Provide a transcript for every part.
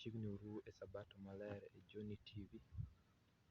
machiegni uru e Sabato maler e Jonny TV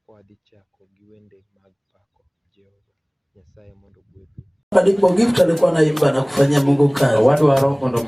kwadhi chako gi wende mag pako Jehova Nyasaye mondo gwedhu. Alipo gift alikuwa naimba na kufanyia Mungu kazi. Watu wa roho ndo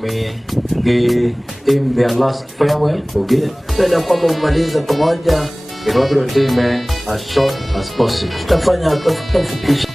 in their last farewell to give. Tenda kwamba umalize pamoja. Kirwagro time as short as possible. Tutafanya tutafupisha.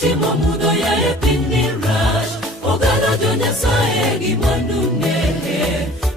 Timo mudo ya e pini rash Ogala jo nyasaye gi manune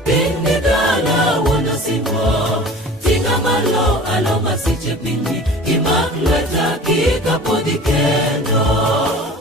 Pini gala wono simo Tinga malo alo masiche pini Kimak lweta kika podi kendo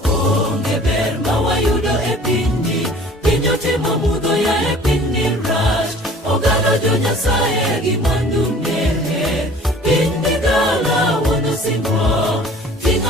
Onge ber mawayudo e pini Pinyo timo mudo ya e pini rash Ogala jo nyasaye gi manune Pini gala wono simo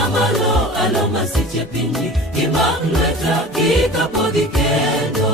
Malo alo masiche pini Kimak lweta kika podi kendo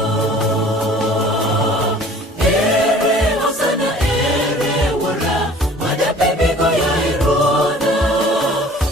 Ere osana ere wara Madepe bigo ya irona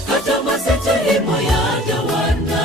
Kata masiche imo ya jawana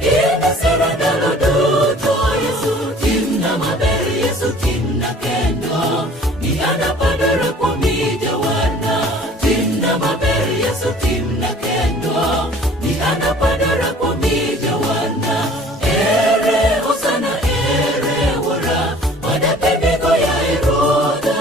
Ina sira dalo duto Yesu timna maberi Yesu timna kendo Ni ana padara kwa mi jawana Timna maberi Yesu timna kendo Ni ana padara kwa mi jawana Ere osana ere wara Wadape bigo ya iroda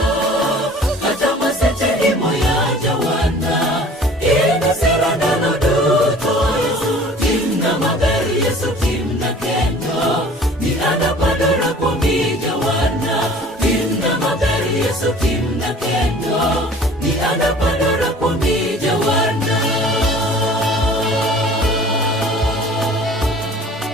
Kata maseche imo ya jawana Ina sira dano duto Yesu timna maberi Yesu timna kendo Ni ana padara kwa mi jawana Timna maberi Yesu timna kendo Ni ana padara kwa mi jawana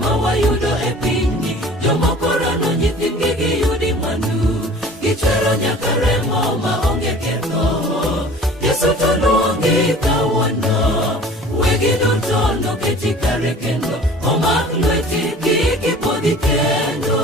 Mawayudo e pini Jomokorano nyithindgi giyudi mwandu Gichwero nyaka remo maonge ketho Yesu to luongi kawuono Wegi duto noketi kare kendo Omak lweti kiki podhi kendo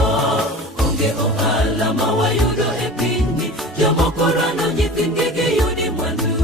Onge ohala mawayudo e pini Jomokorano nyithindgi giyudi mwandu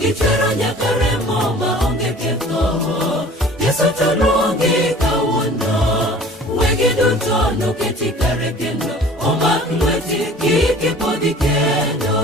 Gichwero nyaka remo maonge ketho Yesu to luongi kawuono Wegi duto noketi kare kendo Omak lweti kiki podhi kendo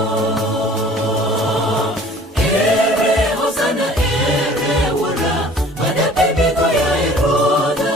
Ere hosana ere wara Madepe bigo ya iroda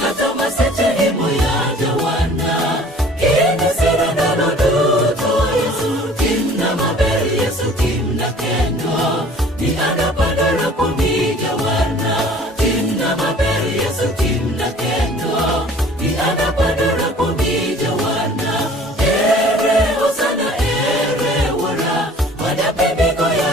Kata maseche imo ya jawana Ina sira dano duto Yesu timna maberi Yesu timna kendo Ni ana padara kwa mi jawana Timna maberi Yesu timna kendo Ni ana padara kwa mi jawana Ere hosana ere wara Wadape bigo ya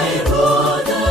iroda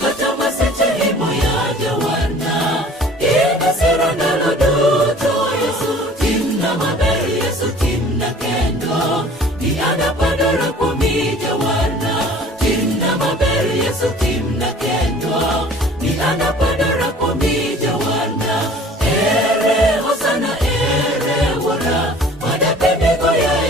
Kata maseche imo ya jawana Ina sira dano duto Yesu timna maberi Yesu timna kendo Ni ana padara kwa mi jawana Timna maberi Yesu timna kendo Ni ana padara kwa mi jawana Ere hosana ere wara Wadape bigo ya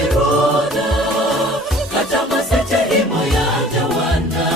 iroda Kata maseche imo ya jawana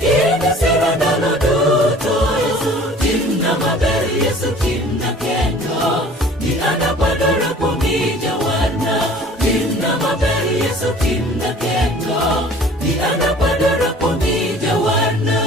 Ina sira dano duto Yesu timna maberi Yesu timna kendo Ni ana padara kwa mi jawana Timna maberi Yesu timna kendo Ni ana padara kwa mi jawana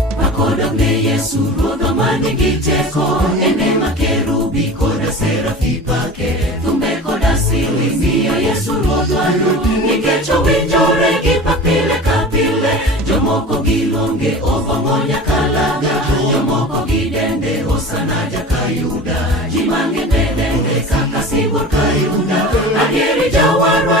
kodonge Yesu ruodho manigi teko, enema kerubi koda serafi pake, thumbe koda sili miyo Yesu ruodhwano, nikecho winjore gi papile kapile, jomoko gilonge ovongo nyakalaga, jomoko gidende hosana jakayuda, jimange dende kaka sibur kayuda, adieri jawarwa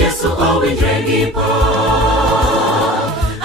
Yesu owinjre gipo.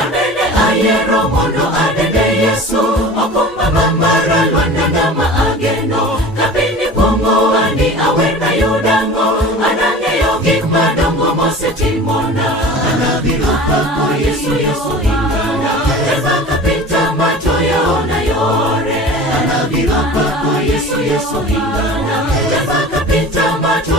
Amene ayero mondo adende Yesu, okumba mamara lwanda nama ageno, kapini pongo ani awena yudango, anangeyo gik madongo mosetimona, anabiro pako Yesu Yesu ingana, eva kapita macho yaona yore, anabiro pako Yesu Yesu ingana, eva kapita macho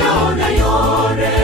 yaona yore.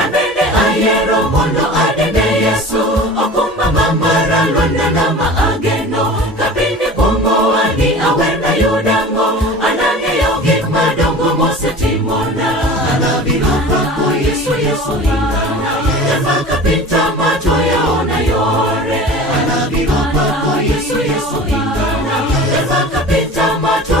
Amene ayero mondo adende Yesu, okumba mamara lwanda nama ageno, kapini pongo ani awena yudango, anangeyo gik madongo mosetimona, anabiro pako Yesu Yesu ingana, eva kapita macho yaona yore, anabiro pako Yesu Yesu ingana, eva kapita macho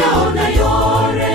yaona yore.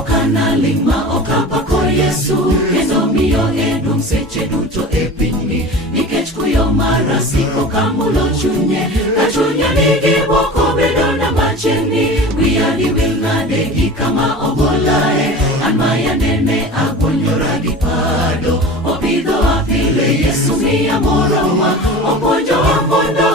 Okana lima okapako Yesu, kendo miyo edum seche duto e pinyni, nikech kuyo mara siko kamulo chunye, ka chunye nigi bwoko bedo na machiegni, wiya ni wil nade gi kama ogolae, an maya nene agonyora gi pado, obidho apile Yesu miya moroma, opuonjo mondo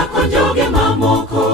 akonjoge mamoko.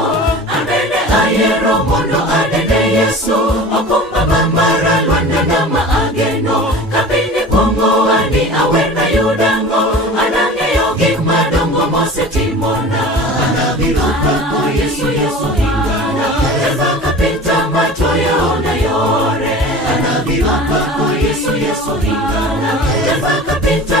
Amene ayero mondo adende Yesu, okumba mamara lwanda nama ageno, kapini pongo ani awena yudango, anangeyo gik madongo mosetimona, anabiro pako Yesu Yesu ingana, eva kapita macho yaona yore, anabiro pako Yesu Yesu ingana, eva kapita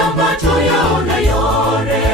macho yaona yore.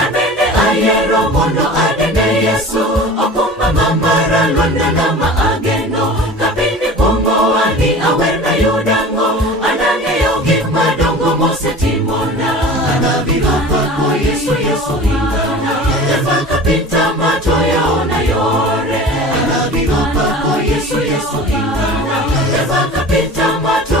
Amene ayero mondo adende Yesu, okumba mamara lwanda nama ageno, kapini pongo ani awena yudango, anangeyo gik madongo mosetimona, anabiro pako Yesu Yesu ingana, eva kapita macho yaona yore, anabiro pako Yesu Yesu ingana, eva kapita macho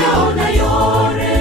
yaona yore.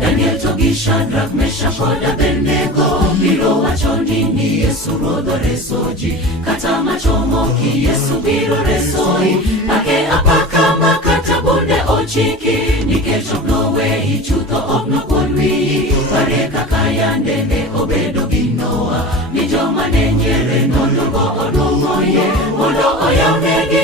Daniel togi Shadrach, Meshach kod Abednego, biro wacho ni Yesu ruodho resoji, kata machomoki Yesu biro resoi, pake apaka makata bunde ochiki, nikech ok noweyi chutho ok nokuod wiyi, pare kaka yandene obedo gi Noa, ni joma ne nyiere noluongo odumoye, mondo oyawnegi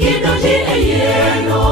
gidonji e yieno.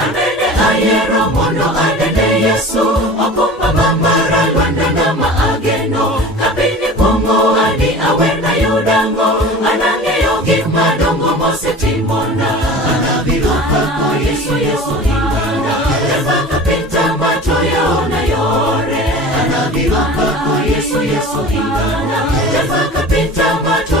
Amene ayero mondo adende Yesu, okumba mamara lwanda nama ageno, kapini pongo ani awena yudango, anangeyo gik madongo mosetimona, anabiro pako Yesu Yesu ingana, eva kapita macho yaona yore, anabiro pako Yesu Yesu ingana, eva kapita macho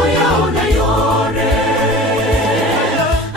yaona yore.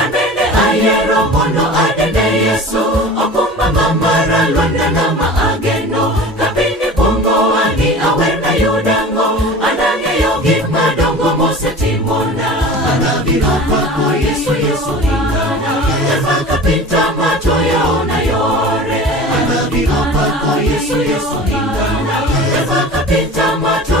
Amene ayero mondo adende Yesu, okumba mamara lwanda nama ageno, kapini pongo ani awena yudango, anangeyo gik madongo mosetimona, anabiro pako Yesu Yesu ingana, eva kapita macho yaona yore, anabiro pako Yesu Yesu ingana, eva kapita macho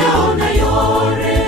yaona yore.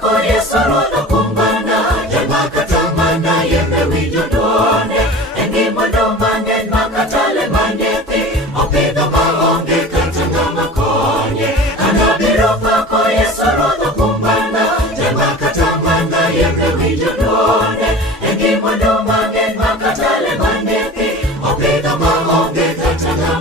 pako Yesu rodo kumbana jama katamana yeme wijodone engi mondo mangen makatale manyethi opidho maonge katanga makonye anabiro pako Yesu rodo kumbana jama katamana yeme wijodone engi mondo mangen makatale manyethi opidho maonge katanga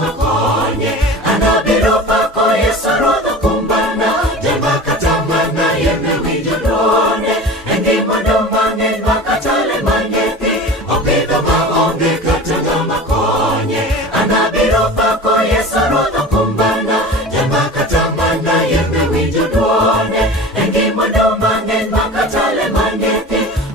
makonye anabiro pako Yesu rodo kumbana jama katamana yeme wijodone engi mondo mangen makatale manyethi opidho maonge katanga makonye anabiro pako Yesu rodo kumbana jama katamana yeme wijodone engi mondo mangen makatale manyethi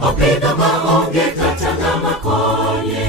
opidho maonge katanga makonye.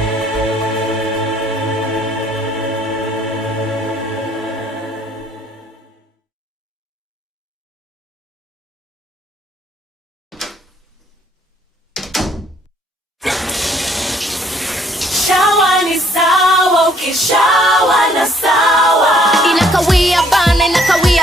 Shawa na sawa inakawia bana inakawia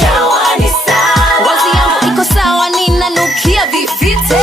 shawa ni sawa wazi yangu iko sawa ninanukia vifite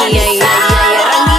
rangi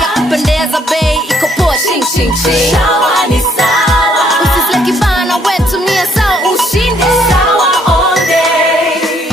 ya kupendeza bei iko poa shing shing shing shawa ni sawa usisleki bana wetu mia sawa ushinde sawa all day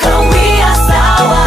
kawia sawa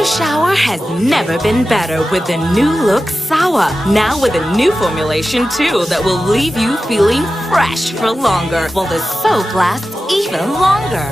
Shower has never been better with the new look Sawa. Now with a new formulation too that will leave you feeling fresh for longer while the soap lasts even longer.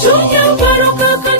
Chunya paro kaka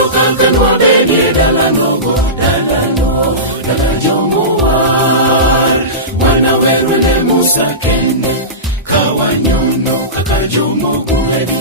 paro kaka nwabenie dala nogo, dala jomuar. Wana weru ne Musa kende, kawanyono kaka jomogwedi.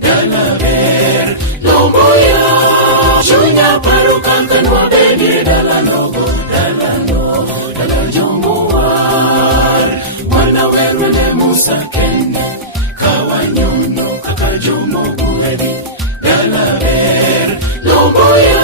Dala ber, lomoya, chunya paro kaka nwabenie dala nogo, dala jomuar. Wana weru ne Musa kende, kawanyono kaka jomogwedi. Dala ber, lomoya,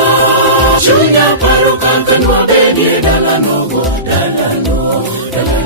chunya paro kaka nwabenie dala nogo, dala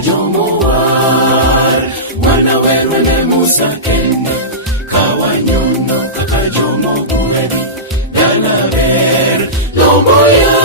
jomuar. Wana weru ne Musa kende, kawanyono kaka jomogwedi. Dala ber, lomoya.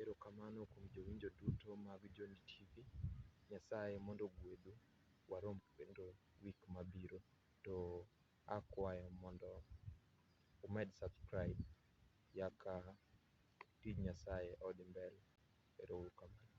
Erokamano kuom jowinjo duto mag Jonny TV. Nyasaye mondo ogwedhu. Warom kendo wik mabiro, to akwayo mondo umed subscribe yaka tij Nyasaye odhi mbele. Erouru kamano.